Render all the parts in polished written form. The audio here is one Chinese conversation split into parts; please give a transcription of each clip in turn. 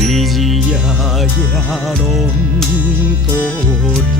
日日夜夜拢度你。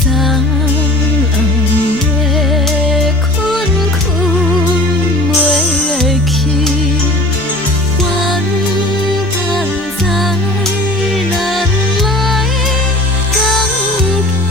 昨暗夜困困袂去，怨叹在咱来讲起，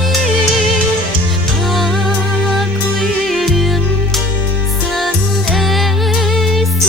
拍开灵山的锁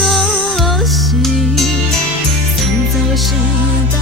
匙，送走心淡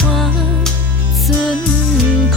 花春开。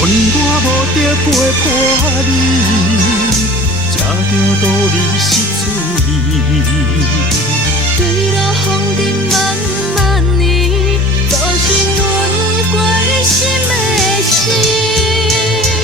阮我无得陪伴你，吃着道理是罪。对路风尘漫漫年，都是阮归心的事。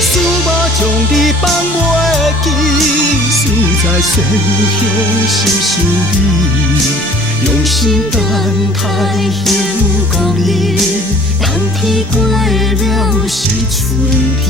思目将你放袂记，思在仙乡心想你，用心等待幸福你，等天过了是春天。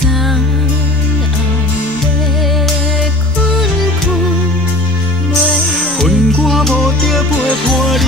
昨暗夜困困袂阮我无得陪伴你，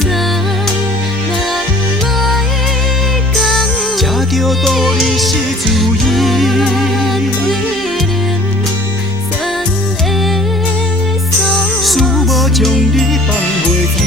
知咱来讲。吃着道理是自思无将你放袂记，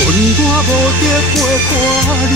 阮我无得陪伴你，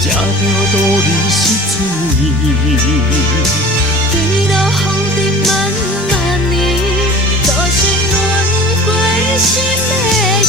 吃着道理是罪。对路风尘漫漫年，都是阮归心的事。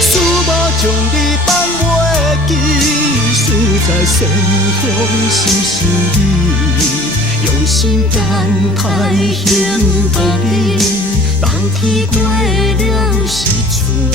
思无将你放袂记，思在仙乡心想你，用心等待幸福你，当天过了是春天。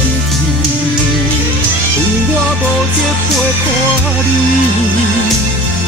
阮我无得陪伴你，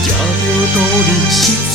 吃着道理是罪。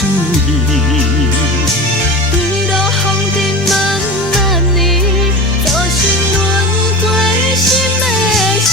对路风尘漫漫年，都是阮归心的事。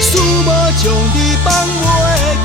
思无将你放袂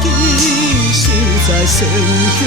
记，思在仙乡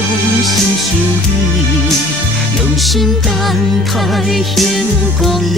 心想你，用心等待幸福你，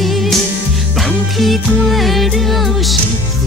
当天过了是春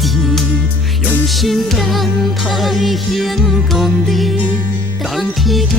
天，用心等待幸福你，当天过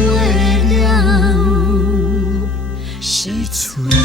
了是春天。